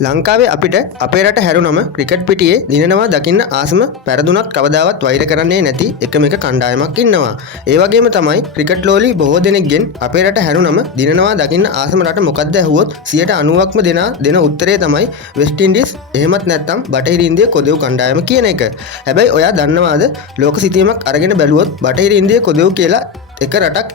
ලංකාවේ අපිට අපේ රට හැරුණම ක්‍රිකට් පිටියේ දිනනවා දකින්න ආසම පෙරදුනත් කවදාවත් වෛර කරන්නේ නැති එකම එක කණ්ඩායමක් ඉන්නවා. ඒ වගේම තමයි ක්‍රිකට් ලෝලි බොහෝ දෙනෙක්ගෙන් අපේ රට හැරුණම දිනනවා දකින්න ආසම රට මොකක්ද ඇහුවොත් 90%ක්ම දෙන උත්තරේ තමයි වෙස්ට් ඉන්ඩීස් එහෙමත් නැත්නම් බටහිර ඉන්දිය කොදෙව් කණ්ඩායම කියන එක. හැබැයි ඔයා දන්නවාද ලෝක සිතියමක් අරගෙන බැලුවොත් බටහිර ඉන්දිය කොදෙව් කියලා එක රටක්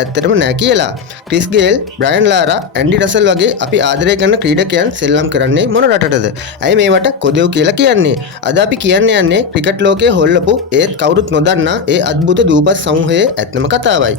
ඇත්තටම නෑ කියලා. ක්‍රිස් ගේල්, බ්‍රයන් ලාරා, ඇන්ඩි රසල් වගේ අපි ආදරය කරන ක්‍රීඩකයන් සෙල්ලම් කරන්නේ මොන රටටද? ඇයි මේවට කොදෙව් කියලා කියන්නේ? අද අපි කියන්න යන්නේ ක්‍රිකට් ලෝකයේ හොල්ලපු ඒත් කවුරුත් නොදන්නා ඒ අద్భుත දූපත් සමූහයේ ඇත්තම කතාවයි.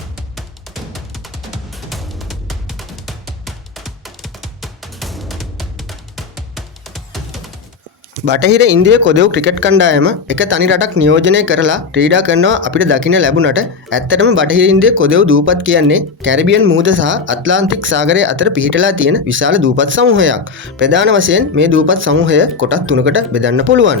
බටහිර ඉන්දිය කොදෙව් ක්‍රිකට් කණ්ඩායම එක තනි රටක් නියෝජනය කරලා ක්‍රීඩා කරනවා අපිට දකින්න ලැබුණට ඇත්තටම බටහිර ඉන්දිය කොදෙව් දූපත් කියන්නේ කැරිබියන් මුහුද සහ අට්ලාන්ටික් සාගරය අතර පිහිටලා තියෙන විශාල දූපත් සමූහයක්. ප්‍රධාන වශයෙන් මේ දූපත් සමූහය කොටස් තුනකට බෙදන්න පුළුවන්.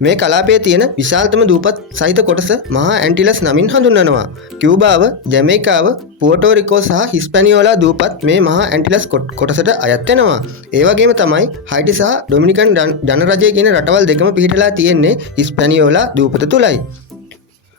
මේ කලාපයේ තියෙන විශාලතම දූපත් සහිත කොටස මහා ඇන්ටිලස් නමින් හඳුන්වනවා. කියුබාව, ජමයිකාව, පුවර්ටෝ රිකෝ සහ හිස්පැනියෝලා දූපත් මේ මහා ඇන්ටිලස් කොටසට අයත් වෙනවා. ඒ වගේම තමයි හයිටි සහ ඩොමිනිකන් ජනරජය කියන රටවල් දෙකම පිහිටලා තියෙන්නේ හිස්පැනියෝලා දූපත තුලයි.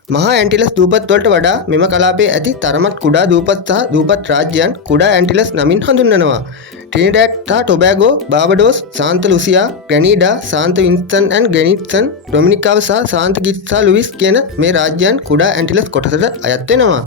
මහා ඇන්ටිලස් දූපත් වලට වඩා මෙම කලාපයේ ඇති තරමත් කුඩා දූපත් සහ දූපත් රාජ්‍යයන් කුඩා ඇන්ටිලස් නමින් හඳුන්වනවා. ට්‍රිනිඩාඩ් සහ ටොබැගෝ, බාබඩෝස්, සාන්ත ලුසියා, ග්‍රැනීඩා, සාන්ත වින්සන් ඇන්ඩ් ග්‍රැනිට්සන්, ඩොමිනිකාව සහ සාන්ත කිට්ස් සහ ලුයිස් කියන මේ රාජ්‍යයන් කුඩා ඇන්ටිලස් කොටසට අයත් වෙනවා.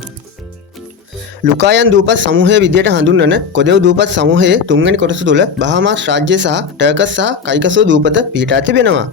ලුකායන් දූපත් සමූහය විදියට හඳුන්වන කොදෙව් දූපත් සමූහයේ තුන්වෙනි කොටස තුල බහාමාස් රාජ්‍ය සහ ටර්කස් සහ කයිකසෝ දූපත පිහිටා තිබෙනවා.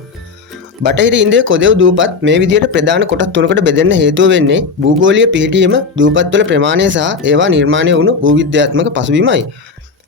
බටහිර ඉන්දිය කොදෙව් දූපත් මේ විදියට ප්‍රධාන කොටස් තුනකට බෙදෙන්න හේතුව වෙන්නේ භූගෝලීය පිහිටීම, දූපත්වල ප්‍රමාණය සහ ඒවා නිර්මාණය වුණු භූවිද්‍යාත්මක පසුබිමයි.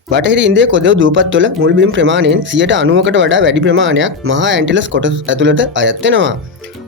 බටහිර ඉන්දිය කොදෙව් දූපත්වල මුල්බිම් ප්‍රමාණයෙන් 90%කට වඩා වැඩි ප්‍රමාණයක් මහා ඇන්ටිලස් කොටස් ඇතුළට අයත් වෙනවා.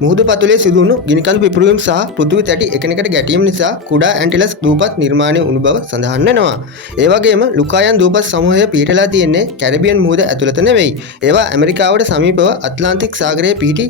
මුහුදු පතුලේ සිදුවුණු ගිනිකඳු පිපුරුවීම් සහ පෘථිවි තැටි එකිනෙකට ගැටීම නිසා කුඩා ඇන්ටිලස් දූපත් නිර්මාණය වුණු බව සඳහන් වෙනවා. ඒ වගේම ලුකායන් දූපත් සමූහය පිහිටලා තියෙන්නේ කැරිබියන් මුහුද ඇතුළත නෙවෙයි. ඒවා ඇමරිකාවට සමීපව අට්ලාන්ටික් සාගරයේ පිහිටි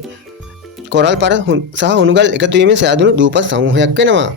කොරල් පර සහ උණුගල් එකතු වීමෙන් සෑදුණු දූපත් සමූහයක් වෙනවා.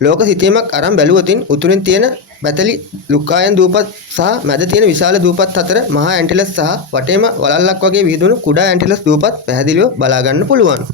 ලෝක සිතියමක් අරන් බැලුවොතින් උතුරින් තියෙන බැතලි ලුකායන් දූපත් සහ මැද තියෙන විශාල දූපත් අතර මහා ඇන්ටිලස් සහ වටේම වලල්ලක් වගේ විහිදුණු කුඩා ඇන්ටිලස් දූපත් පැහැදිලිව බලා ගන්න පුළුවන්.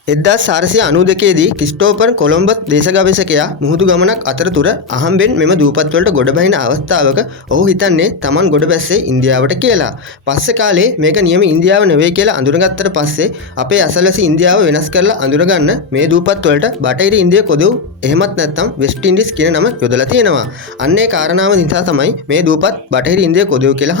1492 දී ක්‍රිස්ටෝෆර් කොලොම්බස් දේශගවේෂකයා මුහුදු ගමනක් අතරතුර අහම්බෙන් මෙම දූපත් වලට ගොඩ බහින අවස්ථාවක ඔහු හිතන්නේ Taman ගොඩ බැස්සේ ඉන්දියාවට කියලා. පස්සේ කාලේ මේක නියම ඉන්දියාව නෙවෙයි කියලා අඳුරගත්තට පස්සේ අපේ අසල්වැසි ඉන්දියාව වෙනස් කරලා අඳුරගන්න මේ දූපත් වලට බටහිර ඉන්දිය කොදෙව් එහෙමත් නැත්නම් වෙස්ට් ඉන්ඩීස් කියන නම යොදලා තියෙනවා. අන්න ඒ කාරණාව නිසා තමයි මේ දූපත් බටහිර ඉන්දිය කොදෙව් කියලා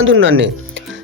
හඳුන්වන්නේ.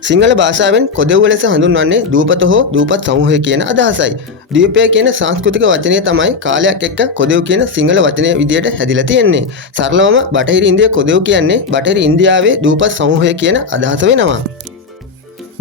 සිංහල භාෂාවෙන් කොදෙව් ලෙස හඳුන්වන්නේ දූපත හෝ දූපත් සමූහය කියන අදහසයි. ද්වීපය කියන සංස්කෘතික වචනය තමයි කාලයක් එක්ක කොදෙව් කියන සිංහල වචනය විදියට හැදිලා තියෙන්නේ. සරලවම බටහිර ඉන්දිය කොදෙව් කියන්නේ බටහිර ඉන්දියාවේ දූපත් සමූහය කියන අදහස වෙනවා.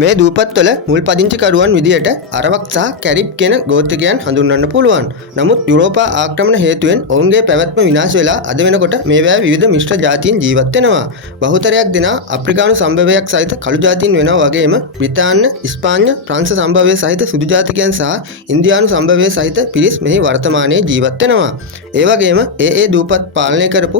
මේ දූපත්වල මුල් පදිංචිකරුවන් විදියට අරවක් සහ කැරිබ් කියන ගෝත්‍රිකයන් හඳුන්වන්න පුළුවන්. නමුත් යුරෝපා ආක්‍රමණ හේතුවෙන් ඔවුන්ගේ පැවැත්ම විනාශ වෙලා අද වෙනකොට මේවැය විවිධ මිශ්‍ර ජාතීන් ජීවත් වෙනවා. බහුතරයක් දෙනා අප්‍රිකානු සම්භවයක් සහිත කළු ජාතීන් වෙනවා වගේම බ්‍රිතාන්‍ය, ස්පාඤ්ඤ, ප්‍රංශ සම්භවය සහිත සුදු ජාතිකයන් සහ ඉන්දියානු සම්භවය සහිත පිරිස් මෙහි වර්තමානයේ ජීවත් වෙනවා. ඒ වගේම ඒ දූපත් පාලනය කරපු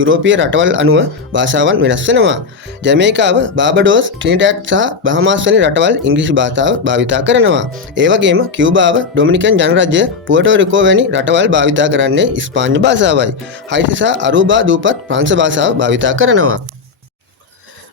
යුරෝපීය රටවල් අනුව භාෂාවන් වෙනස් වෙනවා. ජමයිකාව, බාබඩෝස්, ට්‍රිනිඩාඩ් සහ බහමාස් වැනි රටවල් ඉංග්‍රීසි භාෂාව භාවිතා කරනවා. ඒ වගේම කියුබාව, ඩොමිනිකන් ජනරජය, පුවර්ටෝ රිකෝ වැනි රටවල් භාවිතා කරන්නේ ස්පාඤ්ඤ භාෂාවයි. හයිටි සහ අරුබා දූපත් ප්‍රංශ භාෂාව භාවිතා කරනවා.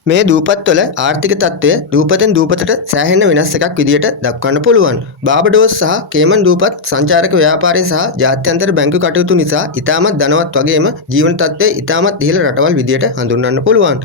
මේ දූපත්වල ආර්ථික තත්ත්වය දූපතෙන් දූපතට සෑහෙන වෙනස් එකක් විදියට දක්වන්න පුළුවන්. බාබඩෝස් සහ කේමන් දූපත් සංචාරක ව්‍යාපාරය සහ ජාත්‍යන්තර බැංකු කටයුතු නිසා ඉතාමත් ධනවත් වගේම ජීවන තත්ත්වය ඉතාමත් ඉහළ රටවල් විදියට හඳුන්වන්න පුළුවන්.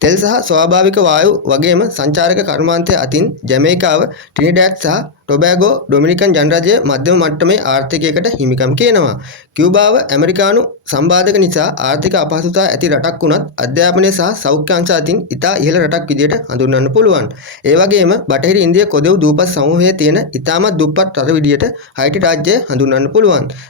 තෙල් සහ ස්වාභාවික වායු වගේම සංචාරක කර්මාන්තය අතින් ජමයිකාව, ට්‍රිනිඩාඩ් සහ ටොබැගෝ, ඩොමිනිකන් ජනරජය මධ්‍යම මට්ටමේ ආර්ථිකයකට හිමිකම් කියනවා. කියුබාව ඇමරිකානු සම්බාධක නිසා ආර්ථික අපහසුතා ඇති රටක් වුණත් අධ්‍යාපනය සහ සෞඛ්‍ය අංශ අතින් ඉතා ඉහළ රටක් විදියට හඳුන්වන්න පුළුවන්. ඒ වගේම බටහිර ඉන්දිය කොදෙව් දූපත් සමූහයේ තියෙන ඉතාමත් දුප්පත් රට විදියට හයිටි රාජ්‍යය හඳුන්වන්න පුළුවන්.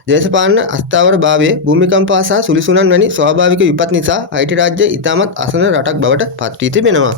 දේශපාලන අස්ථාවර භාවයේ භූමිකම්පා සහ සුලිසුනන් වැනි ස්වාභාවික විපත් නිසා හයිටි රාජ්‍යය ඉතාමත් අසරණ රටක් බවට පත් වී තිබෙනවා.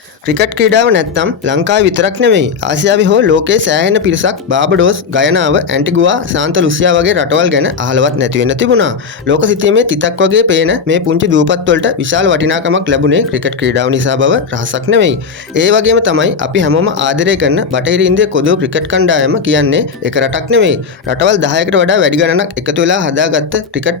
ක්‍රිකට් ක්‍රීඩාව නැත්තම් ලංකාවේ විතරක් නෙවෙයි ආසියාවේ හෝ ලෝකයේ සෑහෙන පිරිසක් බාබඩෝස්, ගයනාව, ඇන්ටිගුවා, සාන්ත ලුසියා වගේ රටවල් ගැන අහලවත් නැති වෙන්න තිබුණා. ලෝක සිතියමේ තිතක් වගේ පේන මේ පුංචි දූපත් වලට විශාල වටිනාකමක් ලැබුණේ ක්‍රිකට් ක්‍රීඩාව නිසා බව රහසක් නෙවෙයි. ඒ වගේම තමයි අපි හැමෝම ආදරය කරන බටහිර ඉන්දිය කොදෝ ක්‍රිකට් කණ්ඩායම කියන්නේ එක රටක් නෙවෙයි. රටවල් 10කට වඩා වැඩි ගණනක් එකතු වෙලා හදාගත්ත ක්‍රිකට්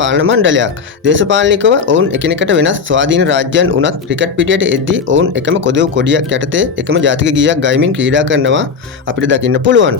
පාලන මණ්ඩලයක්. දේශපාලනිකව ඔවුන් එකිනෙකට වෙනස් ස්වාධීන රාජ්‍යයන් උනත් ක්‍රිකට් පිටියට එද්දී ඔවුන් එකම කොදෝ කොඩියක් යටතේ එකම ජාතික ගීයක් ගයමින් ක්‍රීඩා කරනවා අපිට දකින්න පුළුවන්.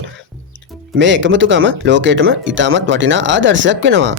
මේ එකමුතුකම ලෝකයටම ඉතාමත් වටිනා ආදර්ශයක් වෙනවා.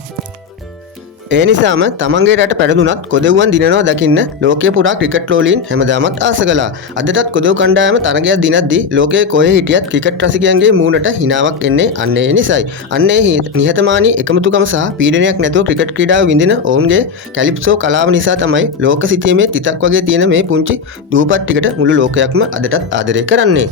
ඒ නිසාම තමන්ගේ රට පැරදුනත් කොදෙව්වන් දිනනවා දකින්න ලෝකයේ පුරා ක්‍රිකට් ලෝලීන් හැමදාමත් ආස කළා. අදටත් කොදෙව් කණ්ඩායම තරගයක් දිනද්දී ලෝකයේ කොහේ හිටියත් ක්‍රිකට් රසිකයන්ගේ මූණට හිනාවක් එන්නේ අන්න ඒ නිසයි. අන්න ඒ නිහතමානී එකමුතුකම සහ පීඩනයක් නැතුව ක්‍රිකට් ක්‍රීඩාව විඳින ඔවුන්ගේ කැලිප්සෝ කලාව නිසා තමයි ලෝක සිතියමේ තිතක් වගේ තියෙන මේ පුංචි දූපත් ටිකට මුළු ලෝකයක්ම අදටත් ආදරය කරන්නේ.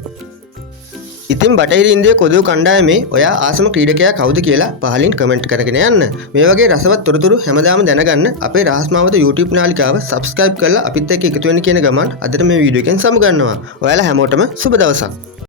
ඉතින් බටහිර ඉන්දිය කොදෝ කණ්ඩායමේ ඔයා ආසම ක්‍රීඩකයා කවුද කියලා පහලින් කමෙන්ට් කරගෙන යන්න. මේ වගේ රසවත් තොරතුරු හැමදාම දැනගන්න අපේ රහස් මාවත YouTube නාලිකාව subscribe කරලා අපිත් එක්ක එකතු වෙන්න කියන ගමන් අදට මේ වීඩියෝ එකෙන් සමුගන්නවා. ඔයාලා හැමෝටම සුබ දවසක්.